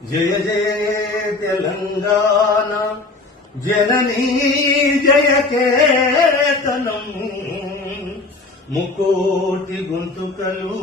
జయ జయ తెలంగాణ జననీ జయ కేతనం ముకోటి గొంతుకలు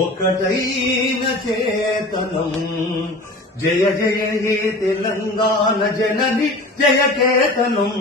ఒకటైన చేతనం జయ జయ హే తెలంగాణ జనని జయ కేతనం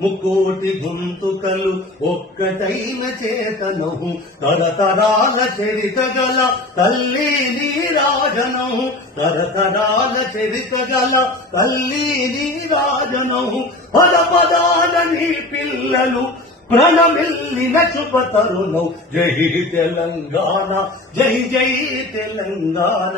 ముకోటి గొంతుకలు ఒక్కటైన చేతనం తరతరాల చరిత గల తల్లి నీరాజనం తరతరాల చరిత గల తల్లి నీరాజనం పద పదాల నీ పిల్లలు ప్రణమిల్లిన శుభతరుణం జై తెలంగాణ జై జై తెలంగాణ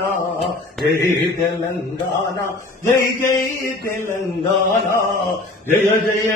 జై తెలంగాణ జై జై తెలంగాణ జయ జయ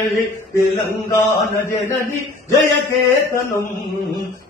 తెలంగాణ జనని జయ కేతనం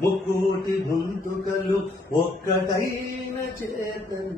ముక్కోటి గొంతుకలు ఒక్కటైన చేతనం.